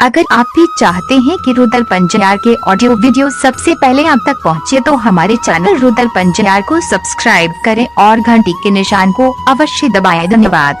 अगर आप भी चाहते हैं कि रुदल पंजयार के ऑडियो वीडियो सबसे पहले आप तक पहुंचे तो हमारे चैनल रुदल पंजयार को सब्सक्राइब करें और घंटी के निशान को अवश्य दबाएं। धन्यवाद।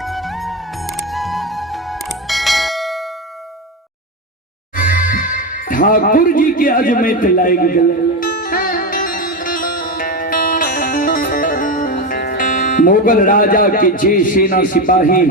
ठाकुर जी के अजमेत लायक गले मुगल राजा के जे सेना सिपाही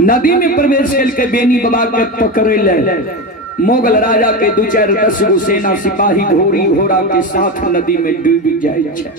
नदी में प्रवेश करके बेनी बाबा के पकड़े ले मुगल राजा के 2-4-10 गो सेना सिपाही घोड़ी घोड़ा के साथ नदी में डूब जाए छे।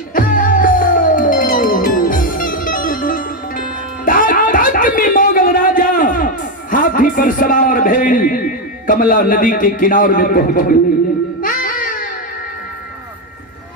ताक में मुगल राजा हाथी पर सवार भेल कमला नदी के किनारे में पहुंच गए।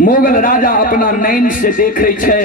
मुगल राजा अपना नैन से देखे छे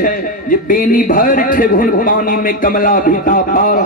जे बेनी भर ठेघुन पानी में कमला भीता पार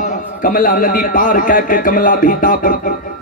कमला नदी पार के कमला भीता पर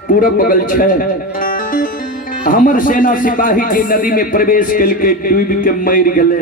पूरब बगल छे। हमर सेना सिपाही जे नदी में प्रवेश करके डूब के मर गए।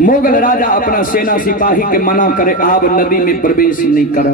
मुगल राजा अपना सेना सिपाही के मना करे आब नदी में प्रवेश नहीं कर।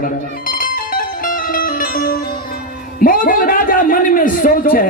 मुगल राजा मन में सोचे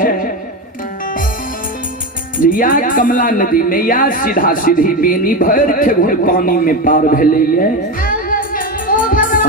या कमला नदी में या सीधा सीधी बेनी भर ठेघुन पानी में पार भेले।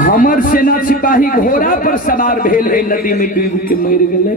हमर सेना सिपाही घोड़ा पर सवार भेल नदी में डूब के मर गए।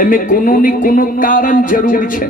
एमे कोनो न कोनो कारण जरूर छे।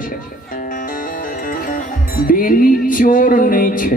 बेनी चोर नहीं छे,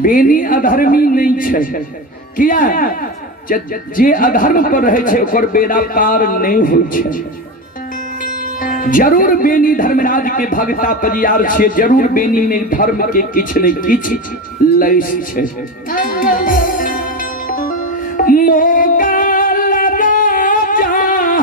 बेनी अधर्मी नहीं छे। किया जे अधर्म पर रहे छे ओकर बेड़ा पार नहीं होय छे। जरूर बेनी धर्मराज के भगता परियार छे, जरूर बेनी में धर्म के किछ नहीं किछ लैस छे। मुगल राजा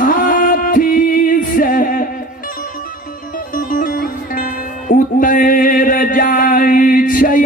हाथी से उतर जाय छै।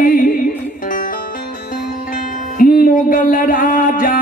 मुगल राजा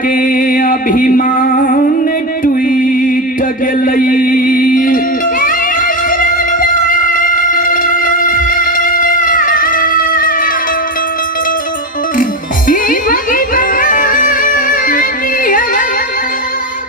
के अभिमान टूट गेलै।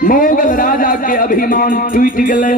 मुगल राजा के अभिमान टूट गए।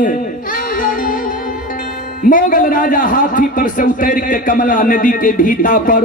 मुगल राजा हाथी पर से उतर के कमला नदी के भीता पर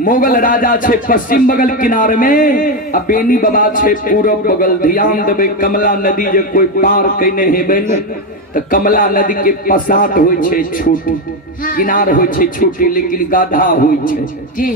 मुगल राजा छे पश्चिम बगल किनारे में आ बेनी बाबा छे पूरब बगल। ध्यान देबे कमला नदी जे कोई पार कने हेबे न तो कमला नदी के पसात होय छे छोटी, किनार होय छे छोटी लेकिन गाढ़ा होय छे। जी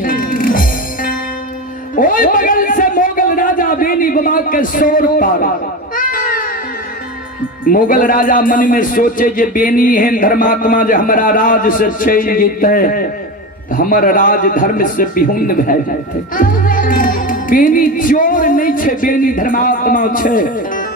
ओय बगल से मुगल राजा बेनी बाबा के सोर पारा। मुगल राजा मन में सोचे जे बेनी है धर्मात्मा जे हमारा राज से चल जेते हमर राज धर्म से विहुन्न भए जाते। बेनी चोर नहीं छे, बेनी धर्मात्मा छे।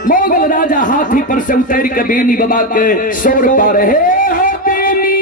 मुगल राजा हाथी पर से उतर के बेनी बाबा के सोर पार हे बेनी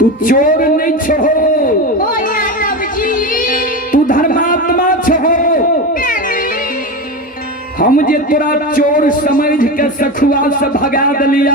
तू चोर नहीं छो, तू धर्मात्मा छो। हम जे तोरा चोर समझ के सखुआ से भगा दिलिया,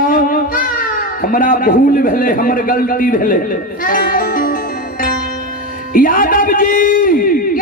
हमरा भूल भेले, हमर गलती भेले। यादव जी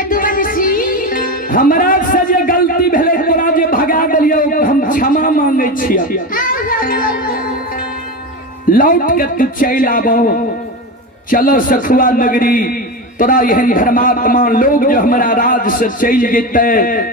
हमरा से जे गलती भेले तोरा जे भगा दिलिया हम क्षमा मांगे छिया। लौट के तू चल आबो, चलो सखुआ नगरी। तोरा यहन धर्मात्मा लोग जो हमारा राज से चल जेते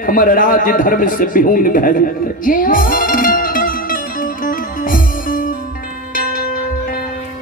हमारा राज धर्म से विहुन्न भए जेते।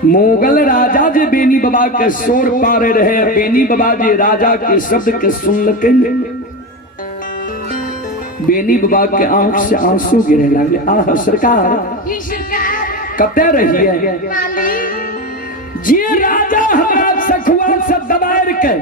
मुगल राजा जे बेनी बाबा के सोर पारे रहे, बेनी बाबा जे राजा के शब्द के सुनलके बेनी बाबा के आंख से आंसू गिरे लगे। आह सरकार कते रही है जे राजा हमारा सखुआ से दबाएर के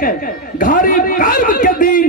घारी कर्म के दिन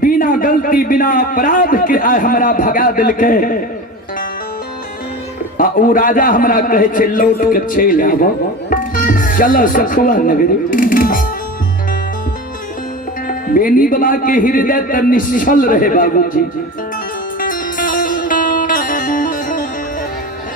बिना गलती बिना अपराध के आय हमरा भगा दिल के। आ उ राजा हमरा कहे छे लौट के चल आबो, चलो सखुआ नगरी। बेनी बाबा के हृदय त निश्चल रहे बाबूजी।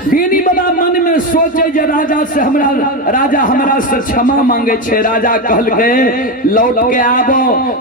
बेनी बाबा मन में सोचे जे राजा से हमरा से क्षमा मांगे छे। राजा कहल के लौट के आबो,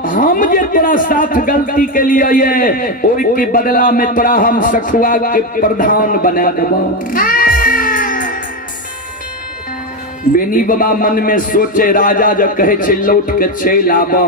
हम जे तोरा साथ गलती के लिए ये ओई के बदला में तोरा हम सखुआ के प्रधान बना देबो। बेनी बाबा मन में सोचे राजा जब कहे छे लौट के चल आबो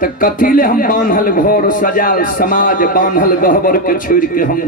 तो कथीले हम बांधल घर सजाल समाज बांधल गहबर के छोड़ के हम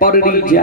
परड़ी जा।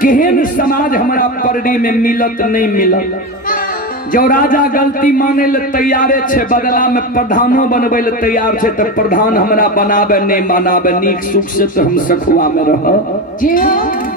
केहन समाज हमारा परड़ी में मिलत नहीं मिलत। जो राजा गलती माने ले तैयारे छे, बदला में प्रधानो बनबे ले तैयार छे, तो प्रधान हमरा बनाबे नहीं मानाबे नीक सुख से तो हम सखुआ में रह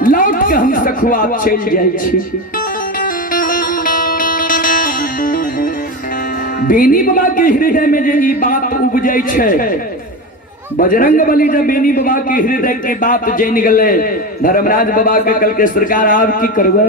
लौट के हम सखुआ चल जाय छी। बेनी बाबा के हृदय में जे बात उपजे छे, बजरंग बली जब बेनी बाबा के हृदय की बात जान गए, धर्मराज बाबा के कल के सरकार आब की करबे,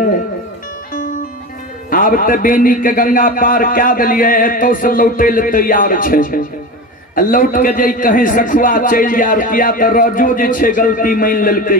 आब तो बेनी के गंगा पार क्या दिलिए, एतो से लौटे ले तैयार छे। लौट के जे कहीं सखुआ चल जा किया तो रजो जे छे गलती मान लेलकै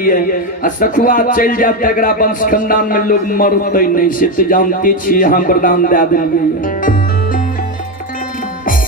आ सखुआ चल जा तो एकरा वंश खानदान में लोग मरते नहीं से तो जानते छी हम वरदान दे देलिए।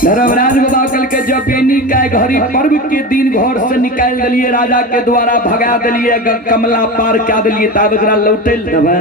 धर्मराज बाबा कल के जब बेनी का घड़ी पर्व के दिन घर से निकाल दिलिए, राजा के द्वारा भगा दिलिए, कमला पार क्या दिलिए, तब एकरा लौटे देबे।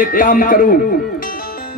एक काम करू,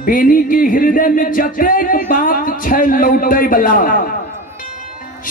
बेनी के हृदय में जतेक बात छे लौटे वाला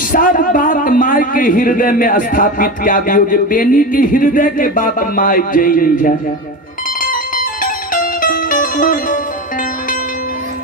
सब बात माय के हृदय में स्थापित क्या दियो, जे बेनी के हृदय के बात माय जान जाए।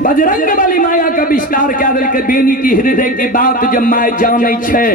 बजरंग बली माया का विस्तार क्या दिल के बेनी की हृदय की बात जब माय जाने छे,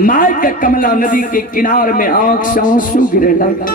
माय के कमला नदी के किनार में आंख से आंसू गिरे लगा।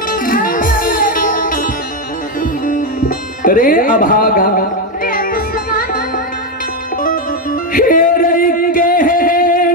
रे अभागा हे रे के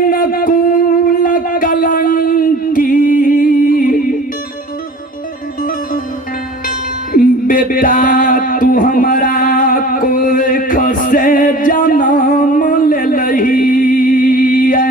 नकुल कलंकी, बेटा तू हमारा कोई खसे जन्म ले लही है।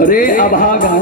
रे अभागा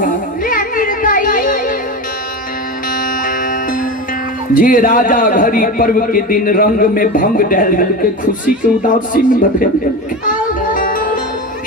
जी राजा घड़ी पर्व के दिन रंग में भंग डाल के खुशी के उदासी में बदल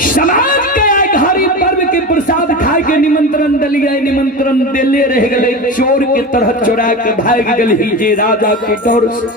समाज के घड़ी पर्व के प्रसाद खाए के निमंत्रण दिलिए, निमंत्रण दिले रह गए, चोर के तरह चोरा के भाग गई जे राजा के डर से,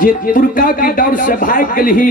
जे तुर्का के डर से भाग गई।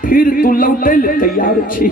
फिर तू लौटे ले तैयार छी,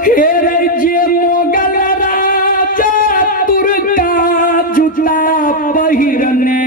हे रे जे मोगल राजा तुर्का जुटा पहिरने,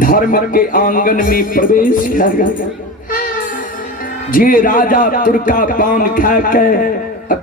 धर्म के आंगन में प्रवेश किया। जे राजा तुर्का पान खा के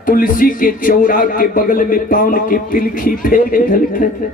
तुलसी के चौरा के बगल में पान के पिलखी फेंक देलकै।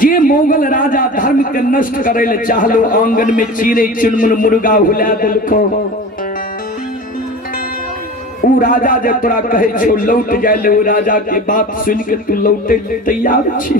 जे मोगल राजा धर्म के नष्ट करे ले चाहलो, आंगन में चीरे चुनमुन मुर्गा हुला दिलको। उ राजा जब तोरा कहे छो लौट जाए ले, वो राजा के बात सुन के तू लौटे तैयार छी।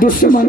दुश्मन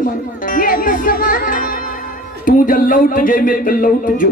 तू जब लौट जाए में तो लौट जो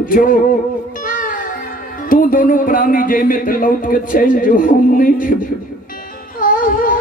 तू दोनों प्राणी जाए में तो लौट के चल जो, हम नहीं थे।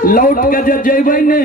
लौट के जब जेबे ने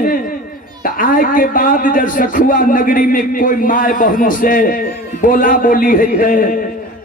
तो आय के बाद जब सखुआ नगरी में कोई माय बहन से बोला बोली है,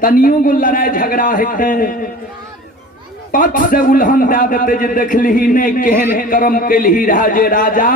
तनियों को लड़ाई झगड़ा है, पथ से उल्हन दे देते जे देखली ने केहन कर्म केलही रहा, जे राजा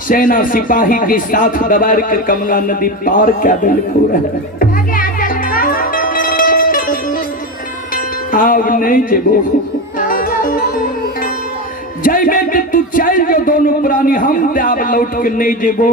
सेना सिपाही के साथ दबार के कमला नदी पार क्या दिलको रहा। आग नहीं जेबो जय में कि तू चल जो दोनों प्राणी, हम त्याग लौट के नहीं जेबो।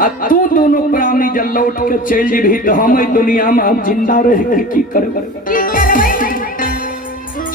अब तू दोनों प्राणी जब लौट के चल जेबी तो हम दुनिया में अब जिंदा रह के की करब।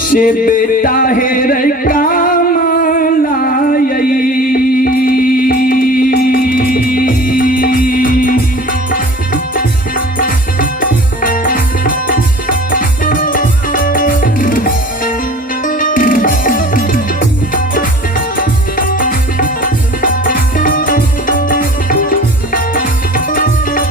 से बेटा है रे कामला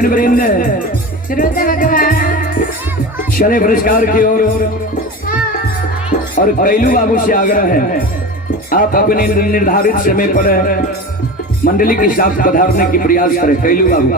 गुरुजन वृंद श्रोता भगवान चले पुरस्कार की ओर। और कैलू बाबू से आग्रह है आप अपने निर्धारित समय पर मंडली के साथ पधारने की प्रयास करें। कैलू बाबू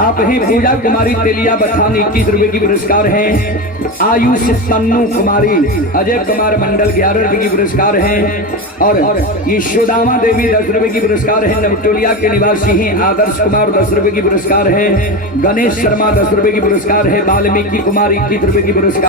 आप हैं। पूजा कुमारी तेलिया बथान 21 रुपए की पुरस्कार है। आयुष तन्नू कुमारी अजय कुमार मंडल 11 रुपए की पुरस्कार है। और ये सुदामा देवी 10 रुपए की पुरस्कार है। नवटोलिया के निवासी हैं आदर्श कुमार 10 रुपए की पुरस्कार है। गणेश शर्मा 10 रुपए की पुरस्कार है। वाल्मीकि कुमार 21 रुपए की पुरस्कार।